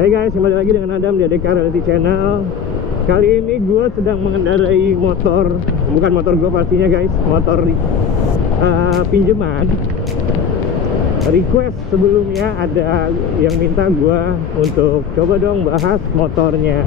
Hey guys, kembali lagi dengan Adam di ADK Reality Channel. Kali ini gue sedang mengendarai motor, bukan motor gue pastinya guys, motor pinjaman. Request sebelumnya ada yang minta gue untuk coba dong bahas motornya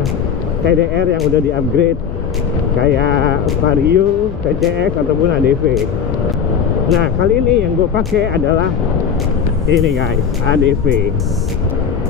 TDR yang udah di-upgrade kayak Vario, PCX ataupun ADV. Nah, kali ini yang gue pakai adalah ini guys, ADV.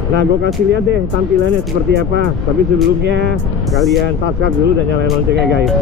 Nah, gue kasih lihat deh tampilannya seperti apa. Tapi sebelumnya kalian subscribe dulu dan nyalain loncengnya guys.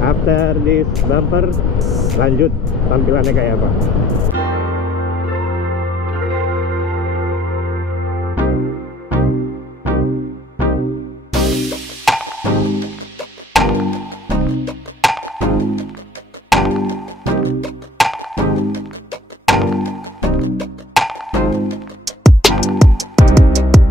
After this bumper, lanjut tampilannya kayak apa.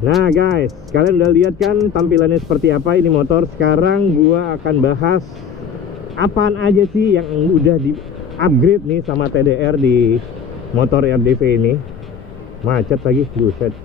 Nah guys, kalian udah lihat kan tampilannya seperti apa ini motor. Sekarang gua akan bahas apaan aja sih yang udah di upgrade nih sama TDR di motor RDV ini. Macet lagi, buset.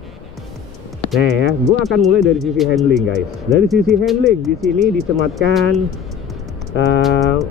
Nah ya, gua akan mulai dari sisi handling guys. Dari sisi handling di sini disematkan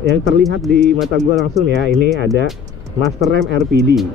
yang terlihat di mata gua langsung ya. Ini ada Master Rem RPD.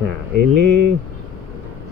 Nah ini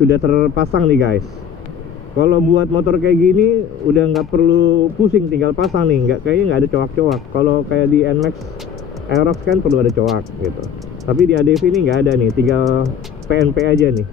sudah terpasang nih guys. Kalau buat motor kayak gini udah nggak perlu pusing, tinggal pasang nih. Kayaknya nggak ada coak-coak. Kalau kayak di NMAX Aerox kan perlu ada coak gitu. Tapi di ADV ini nggak ada nih, tinggal PNP aja nih.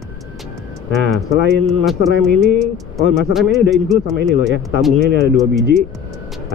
Nah, selain Master Rem ini, Master Rem ini udah include sama ini loh ya. Tabungnya ini ada 2 biji,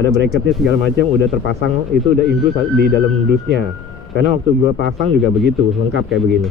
ada bracketnya segala macam, udah terpasang. Itu udah include di dalam dusnya. Karena waktu gua pasang juga begitu, lengkap kayak begini.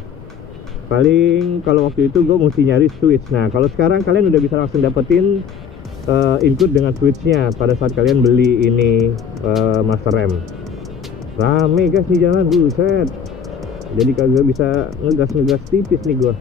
Paling kalau waktu itu gue mesti nyari switch. Nah kalau sekarang kalian udah bisa langsung dapetin include dengan switchnya pada saat kalian beli ini Master Rem. Rame guys nih jalan, buset. Jadi kagak bisa ngegas tipis nih gue.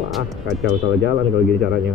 Wah kacau, salah jalan kalau gini caranya.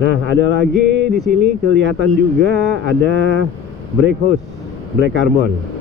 Nah ada lagi di sini kelihatan juga ada brake hose, brake carbon.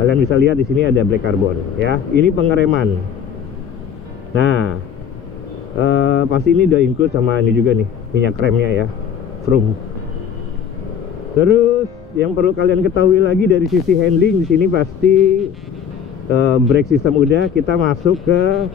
Kalian bisa lihat di sini ada brake carbon ya. Ini pengereman. Nah, pasti ini udah include sama ini juga nih, minyak remnya ya, Vroom. Terus yang perlu kalian ketahui lagi dari sisi handling di sini pasti brake system udah. Kita masuk ke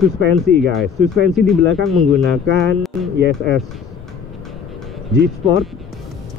suspensi guys. Suspensi di belakang menggunakan YSS G Sport.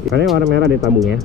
Karena warna merah deh tabungnya.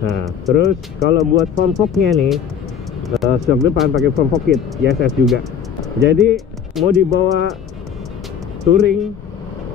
Nah, terus kalau buat front forknya nih, stok depan pakai front fork kit, YSS juga. Jadi mau dibawa touring,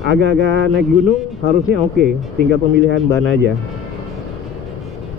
agak-agak naik gunung harusnya oke. Tinggal pemilihan ban aja,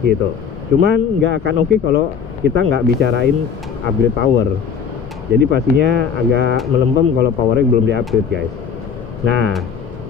gitu. Cuman nggak akan oke kalau kita nggak bicarain upgrade power. Jadi pastinya agak melempem kalau powernya belum di-upgrade guys. Nah,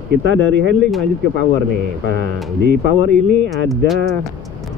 kita dari handling lanjut ke power nih. Nah, di power ini ada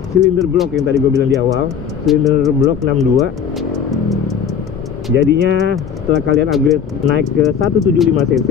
silinder block yang tadi gue bilang di awal, silinder block 62. Jadinya setelah kalian upgrade naik ke 175 cc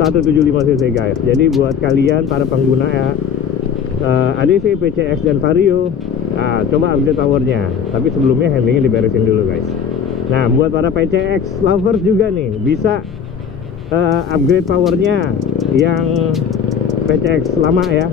175 cc guys. Jadi buat kalian para pengguna ya ADV, PCX dan Vario, coba upgrade powernya. Tapi sebelumnya handlingnya diberesin dulu guys. Nah buat para PCX lovers juga nih, bisa upgrade powernya yang PCX lama ya.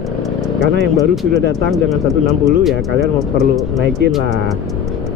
Karena yang baru sudah datang dengan 160 ya, kalian mau perlu naikin lah,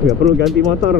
nggak perlu ganti motor.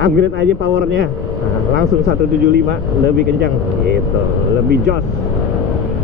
Upgrade aja powernya, nah, langsung 175 lebih kencang gitu, lebih jos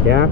ya.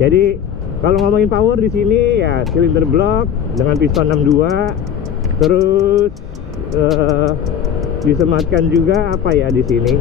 Jadi kalau ngomongin power di sini ya silinder block dengan piston 62. Terus disematkan juga apa ya di sini,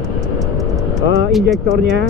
injektornya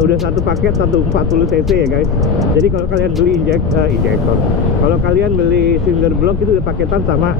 udah satu paket 140 cc ya guys. Jadi kalau kalian beli injektor, kalau kalian beli silinder block itu udah paketan sama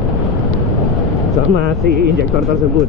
si injektor tersebut.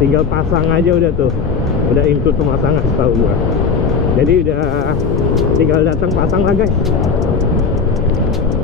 Tinggal pasang aja udah tuh, udah include pemasangan setahu gua. Jadi udah tinggal datang pasang lah guys.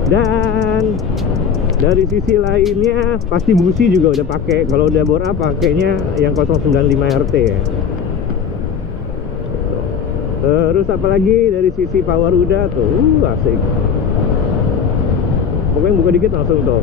Dan dari sisi lainnya pasti busi juga udah pakai. Kalau udah bore up pakainya yang 095 RT ya. Terus apalagi dari sisi power udah tuh asik. pokoknya buka dikit langsung tuh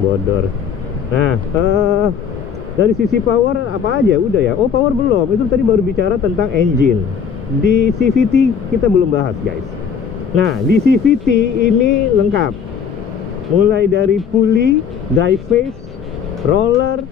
bodor. Nah, dari sisi power apa aja udah ya. Oh, power belum, itu tadi baru bicara tentang engine. Di CVT kita belum bahas guys. Nah, di CVT ini lengkap, mulai dari pulley, drive face, roller,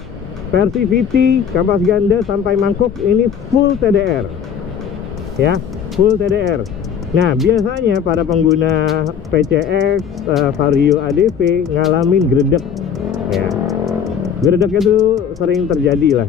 CVT, kampas ganda sampai mangkuk, ini full TDR ya, full TDR. Nah, biasanya para pengguna PCX, Vario ADV ngalamin gredek ya. Gredeknya tuh sering terjadi lah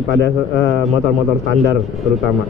pada motor-motor standar terutama.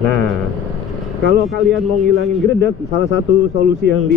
Nah, kalau kalian mau ngilangin gredek, salah satu solusi yang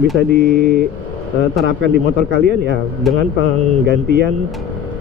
bisa diterapkan di motor kalian ya dengan penggantian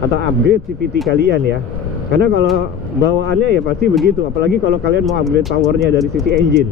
atau upgrade CVT kalian ya. Karena kalau bawaannya ya pasti begitu, apalagi kalau kalian mau upgrade powernya dari sisi engine,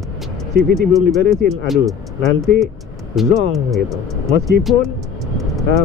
CVT belum diberesin, aduh nanti zong gitu. Meskipun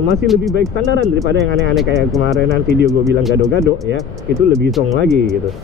masih lebih baik standaran daripada yang aneh-aneh kayak kemarinan video gue bilang gado-gado ya, itu lebih zong lagi gitu.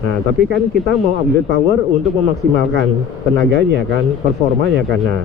Nah, tapi kan kita mau upgrade power untuk memaksimalkan tenaganya kan, performanya kan. Nah,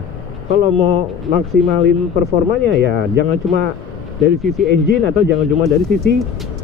kalau mau maksimalin performanya ya jangan cuma dari sisi engine atau jangan cuma dari sisi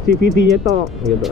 CVT-nya tok gitu.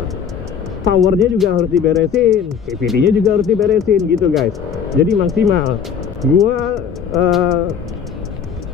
Powernya juga harus diberesin, CVT-nya juga harus diberesin gitu guys. Jadi maksimal.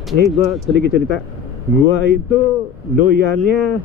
Ini gue sedikit cerita. Gua itu doyannya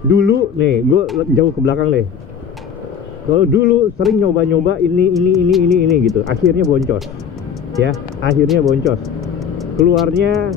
dulu nih, gue jauh ke belakang deh. Kalau dulu sering nyoba-nyoba ini gitu, akhirnya boncos ya, akhirnya boncos. Keluarnya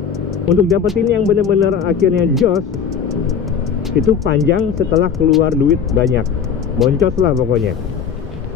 untuk dapetin yang bener-bener akhirnya jos itu panjang setelah keluar duit banyak, boncos lah pokoknya.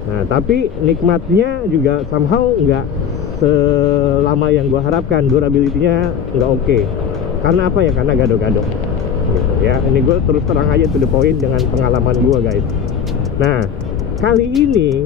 Nah, tapi nikmatnya juga somehow nggak selama yang gue harapkan, durability-nya nggak oke. Karena apa ya? Karena gado-gado gitu ya. Ini gue terus terang aja to the point dengan pengalaman gue guys. Nah, kali ini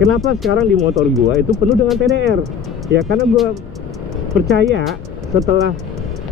kenapa sekarang di motor gue itu penuh dengan TDR ya, karena gue percaya setelah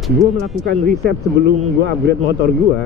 gue melakukan riset sebelum gue upgrade motor gue.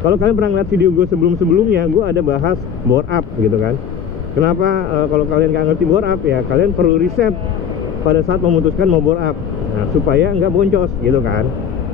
Kalau kalian pernah lihat video gue sebelum-sebelumnya, gue ada bahas bore up gitu kan. Kenapa kalau kalian nggak ngerti bore up ya, kalian perlu riset pada saat memutuskan mau bore up, nah, supaya nggak boncos gitu kan.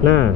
Nah,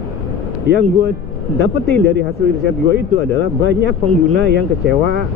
yang gue dapetin dari hasil riset gue itu adalah banyak pengguna yang kecewa,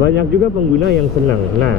banyak juga pengguna yang senang. Nah,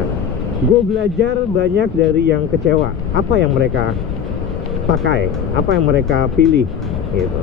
gue belajar banyak dari yang kecewa, apa yang mereka pakai, apa yang mereka pilih gitu.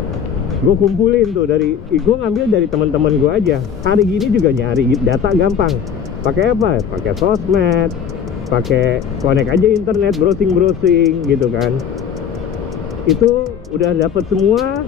Gue kumpulin tuh gue ngambil dari teman-teman gue aja. Hari gini juga nyari data gampang. Pakai apa? Pakai sosmed, pakai connect aja internet, browsing gitu kan. Itu udah dapet semua.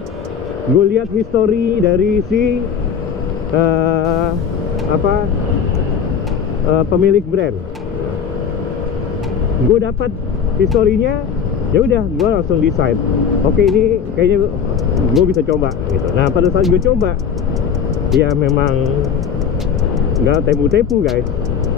Gue lihat history dari si pemilik brand. Gue dapat historinya, ya udah gue langsung decide, oke, ini kayaknya gue bisa coba gitu. Nah, pada saat gue coba ya memang nggak tepu-tepu guys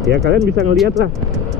ya. Kalian bisa ngeliat lah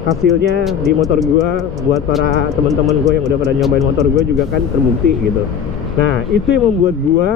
hasilnya di motor gue. Buat para teman-teman gue yang udah pada nyobain motor gue juga kan terbukti gitu. Nah, itu yang membuat gue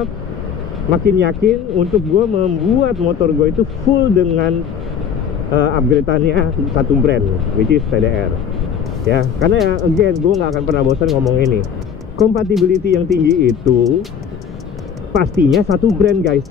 makin yakin untuk gue membuat motor gue itu full dengan upgrade-annya satu brand, which is TDR ya. Karena ya again, gue nggak akan pernah bosan ngomong ini, compatibility yang tinggi itu pastinya satu brand guys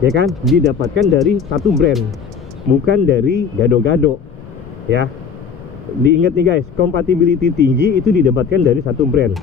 ya kan, didapatkan dari satu brand, bukan dari gado-gado ya. Diingat nih guys, compatibility tinggi itu didapatkan dari satu brand,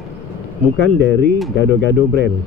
bukan dari gado-gado brand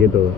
gitu.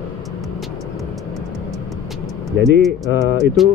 Jadi itu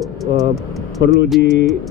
perlu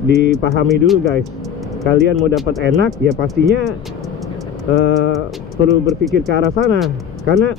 dipahami dulu guys. Kalian mau dapat enak ya pastinya perlu berpikir ke arah sana. Karena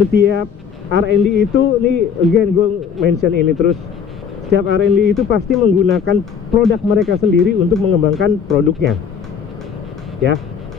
setiap R&D itu, nih again gue mention ini terus, setiap R&D itu pasti menggunakan produk mereka sendiri untuk mengembangkan produknya ya,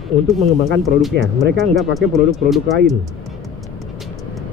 untuk mengembangkan produknya. Mereka nggak pakai produk-produk lain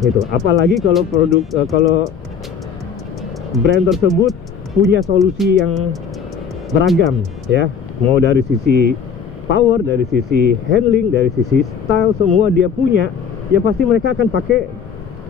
gitu. Apalagi kalau kalau brand tersebut punya solusi yang beragam ya, mau dari sisi power, dari sisi handling, dari sisi style, semua dia punya ya, pasti mereka akan pakai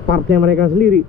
partnya mereka sendiri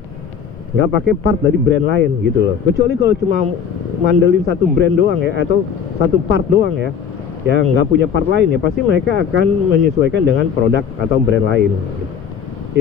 nggak pakai part dari brand lain gitu loh. Kecuali kalau cuma mandelin satu brand doang ya, atau satu part doang ya, yang nggak punya part lain ya, pasti mereka akan menyesuaikan dengan produk atau brand lain gitu.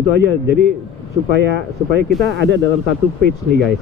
Itu aja. Jadi supaya kita ada dalam satu page nih guys.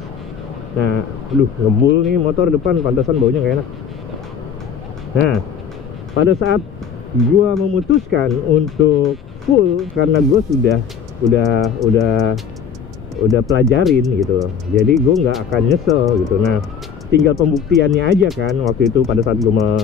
Nah, aduh, ngebul nih motor depan, pantasan baunya nggak enak. Nah, pada saat gua memutuskan untuk full, karena gua udah pelajarin gitu loh, jadi gua nggak akan nyesel gitu. Nah, tinggal pembuktiannya aja kan waktu itu pada saat gua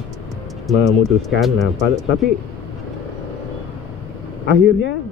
memutuskan. Nah, tapi akhirnya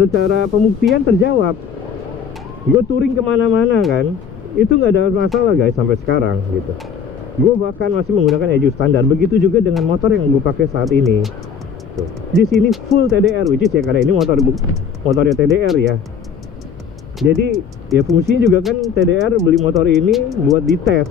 secara pembuktian terjawab. Gue touring kemana-mana kan, itu nggak ada masalah guys sampai sekarang gitu. Gue bahkan masih menggunakan EJU standar. Begitu juga dengan motor yang gue pakai saat ini. Tuh. Di sini full TDR, which is ya karena ini motornya TDR ya. Jadi ya fungsinya juga kan TDR beli motor ini buat dites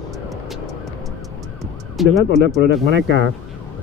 dengan produk-produk mereka.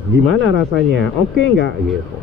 Gimana rasanya? Oke nggak gitu.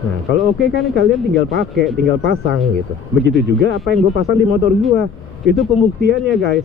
Nah, kalau oke kan kalian tinggal pakai, tinggal pasang gitu. Begitu juga apa yang gue pasang di motor gue. Itu pembuktiannya guys.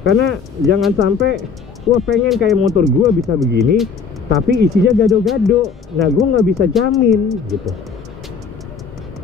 Karena jangan sampai wah pengen kayak motor gue bisa begini, tapi isinya gado-gado. Nah, gue nggak bisa jamin gitu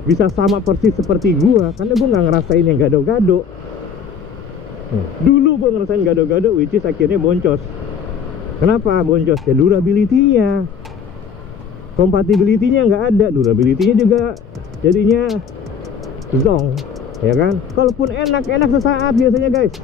bisa sama persis seperti gue, karena gue nggak ngerasain yang gado-gado. Dulu gue ngerasain gado-gado, which is akhirnya boncos. Kenapa boncos? Ya durability-nya, compatibility-nya nggak ada, durability-nya juga jadinya zong, ya kan? Kalaupun enak sesaat biasanya guys,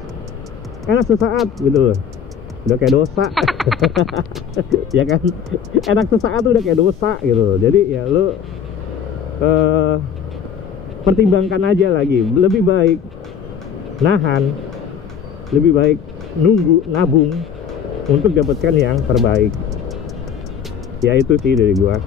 enak sesaat gitu loh, udah kayak dosa. Ya kan, enak sesaat tuh udah kayak dosa gitu. Jadi ya lo pertimbangkan aja lagi, lebih baik nahan, lebih baik nunggu, nabung untuk dapatkan yang terbaik. Ya itu sih dari gua.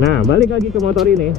Nah, balik lagi ke motor ini.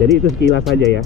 Jadi itu sekilas saja ya.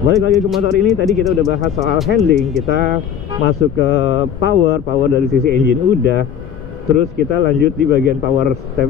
Balik lagi ke motor ini, tadi kita udah bahas soal handling, kita masuk ke power dari sisi engine udah. Terus kita lanjut di bagian power step,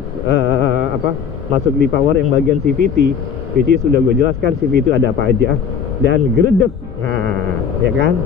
masuk di power yang bagian CVT, which is sudah gue jelaskan CVT itu ada apa aja, dan gredek. Nah, ya kan,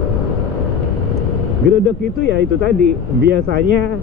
gredek itu ya itu tadi biasanya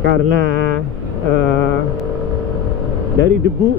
karena dari debu,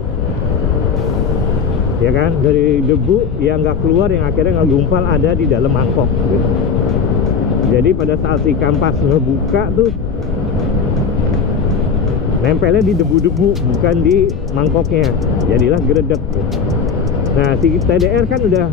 ya kan, dari debu yang nggak keluar, yang akhirnya nggak gumpal ada di dalam mangkok gitu. Jadi pada saat si kampas ngebuka tuh nempelnya di debu-debu, bukan di mangkoknya, jadilah gredek. Nah, si TDR kan udah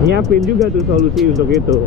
nyiapin juga tuh solusi untuk itu.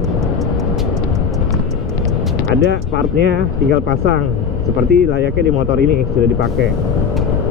Ada partnya, tinggal pasang seperti layaknya di motor ini sudah dipakai,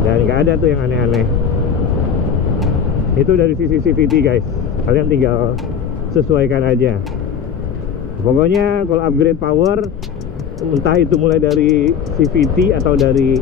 dan nggak ada tuh yang aneh-aneh. Itu dari sisi CVT guys, kalian tinggal sesuaikan aja. Pokoknya kalau upgrade power, entah itu mulai dari CVT atau dari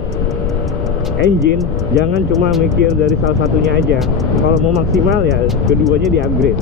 engine, jangan cuma mikir dari salah satunya aja. Kalau mau maksimal ya keduanya di upgrade.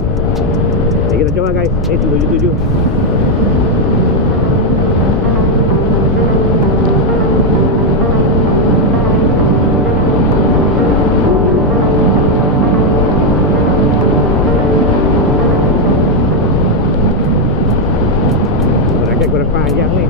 Ya kita coba guys, ini 77. Kurang panjang nih.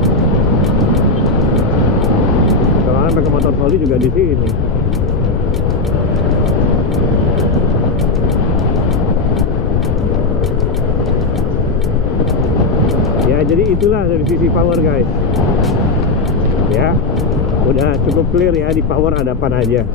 Soalnya pakai motor volley juga di sini. Ya, jadi itulah dari sisi power guys. Ya, udah cukup clear ya di power ada apa aja.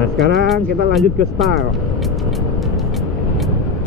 Nah, sekarang kita lanjut ke style.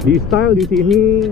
Di style di sini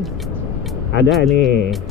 ada nih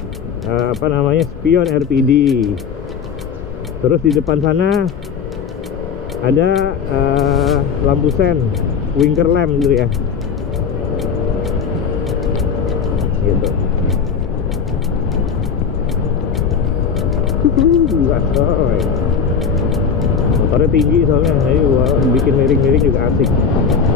apa namanya, spion RPD. Terus di depan sana ada lampu sen, winker lamp gitu ya, gitu. Motornya tinggi soalnya, jadi bikin miring-miring juga asik.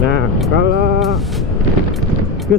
Nah, kalau ke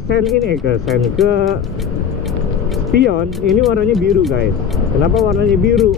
spion ini warnanya biru guys. Kenapa warnanya biru?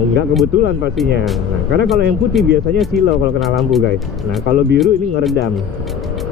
Nggak kebetulan pastinya. Nah, karena kalau yang putih biasanya silau kalau kena lampu guys. Nah, kalau biru ini ngeredam,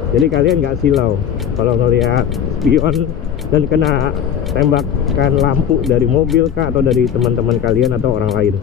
jadi kalian nggak silau. kalau ngelihat spion dan kena tembakan lampu dari mobil kah, atau dari teman-teman kalian atau orang lain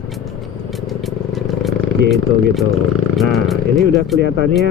gitu. Nah ini udah kelihatannya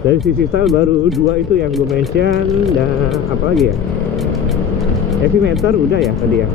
dari sisi style baru dua itu yang gue mention. Dan apa lagi ya, heavy meter udah ya tadi ya,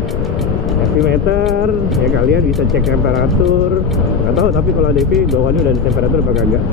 heavy meter ya, kalian bisa cek temperatur. Nggak tahu tapi kalau ADV bawaannya udah ada temperatur apa kagak.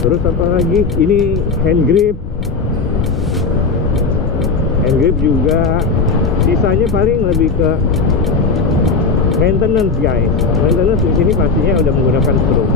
Terus apa lagi, ini hand grip juga. Sisanya paling lebih ke maintenance guys. Maintenance di sini pastinya udah menggunakan screw.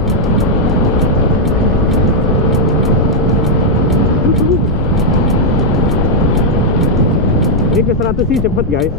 Ini ke 100 sih cepet guys.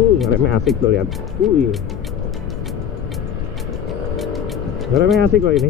Ngeremnya asik tuh, lihat. Ngeremnya asik loh ini.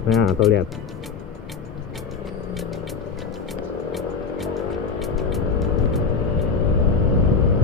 Nah tuh lihat.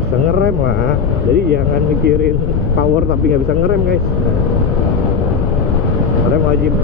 Bisa ngerem lah. Jadi jangan mikirin power tapi nggak bisa ngerem guys. Rem wajib.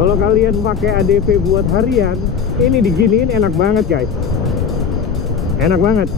Kalau kalian pakai ADV buat harian, ini diginiin enak banget guys. Enak banget.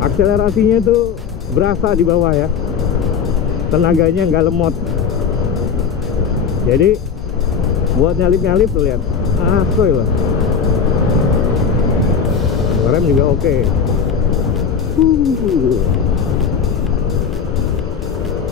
Akselerasinya tuh berasa di bawah ya. Tenaganya nggak lemot. Jadi buat nyalip-nyalip tuh lihat. Asoy loh. Rem juga oke.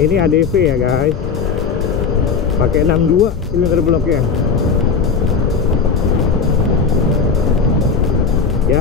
Ini ADV ya guys. Pakai 62 silinder bloknya ya.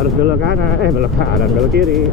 Harus belok kanan, belok kiri.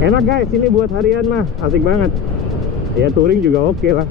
Enak guys, ini buat harian mah asik banget. Ya touring juga oke lah.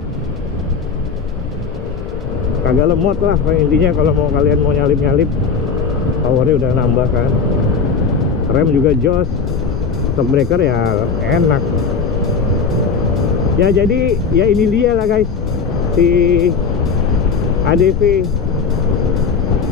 Kagak lemot lah intinya. Kalau mau kalian mau nyalip-nyalip, powernya udah nambah kan. Rem juga jos. Shock breaker ya enak. Ya jadi ya ini dia lah guys, si ADV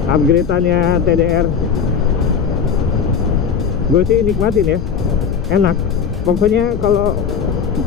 upgrade-annya TDR. Gue sih nikmatin ya, enak. Pokoknya kalau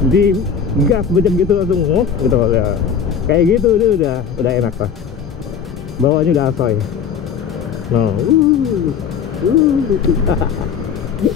di gas bejek gitu langsung gitu ya. Kayak gitu itu udah enak lah. Bawaannya udah asoy. No.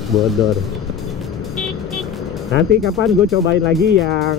Bodor. Nanti kapan gue cobain lagi yang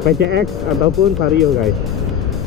PCX ataupun Vario guys.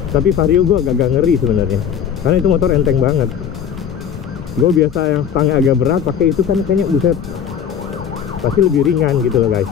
Tapi Vario gue agak ngeri sebenarnya, karena itu motor enteng banget. Gue biasa yang stangnya agak berat, pakai itu kan kayaknya buset, pasti lebih ringan gitu loh guys.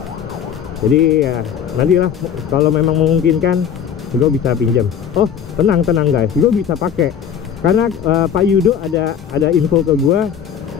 Jadi ya nantilah kalau memang memungkinkan gue bisa pinjam. Oh tenang guys, gue bisa pakai karena Pak Yudo ada info ke gue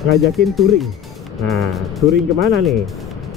ngajakin touring. Nah touring kemana nih?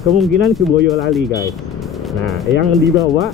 Kemungkinan ke Boyolali guys. Nah yang dibawa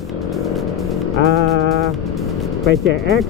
PCX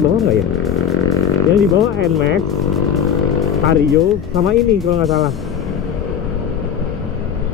bawa nggak ya? Yang dibawa NMAX, Vario, sama ini kalau nggak salah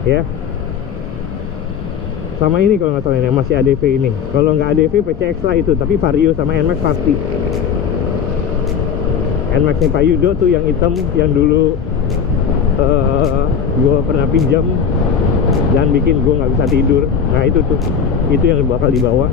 ya, sama ini kalau nggak salah, ini masih ADV ini. Kalau nggak ADV PCX lah itu, tapi Vario sama NMAX pasti. NMAX nya Pak Yudo tuh yang hitam, yang dulu gue pernah pinjam dan bikin gue nggak bisa tidur. Nah itu yang bakal dibawa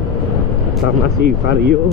sama si Vario,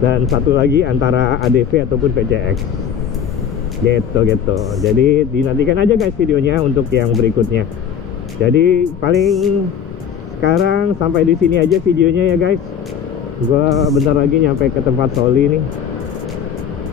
dan satu lagi antara ADV ataupun PCX gitu. Jadi dinantikan aja guys videonya untuk yang berikutnya. Jadi paling sekarang sampai di sini aja videonya ya guys. Gua bentar lagi nyampe ke tempat Soli nih.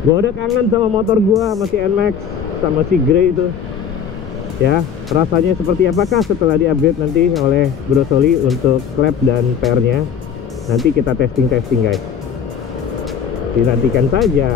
Gua udah kangen sama motor gua, masih NMAX sama si Grey itu. Ya, rasanya seperti apakah setelah di-upgrade nanti oleh Bro Soli untuk klep dan pairnya? Nanti kita testing guys. Dinantikan saja.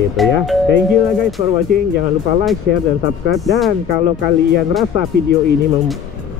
Gitu ya. Thank you lah guys for watching. Jangan lupa like, share, dan subscribe. Dan kalau kalian rasa video ini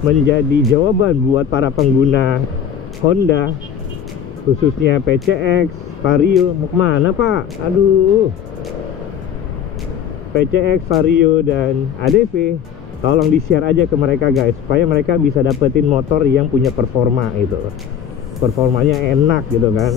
menjadi jawaban buat para pengguna Honda, khususnya PCX, Vario, mau kemana Pak? Aduh, PCX, Vario, dan ADV, tolong di-share aja ke mereka guys, supaya mereka bisa dapetin motor yang punya performa gitu. Performanya enak gitu kan,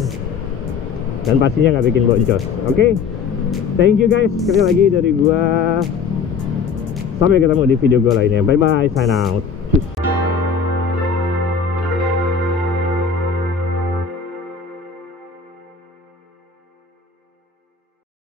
dan pastinya nggak bikin boncos. Oke, thank you guys, sekali lagi dari gua. Sampai ketemu di video gua lainnya. Bye bye, sign out.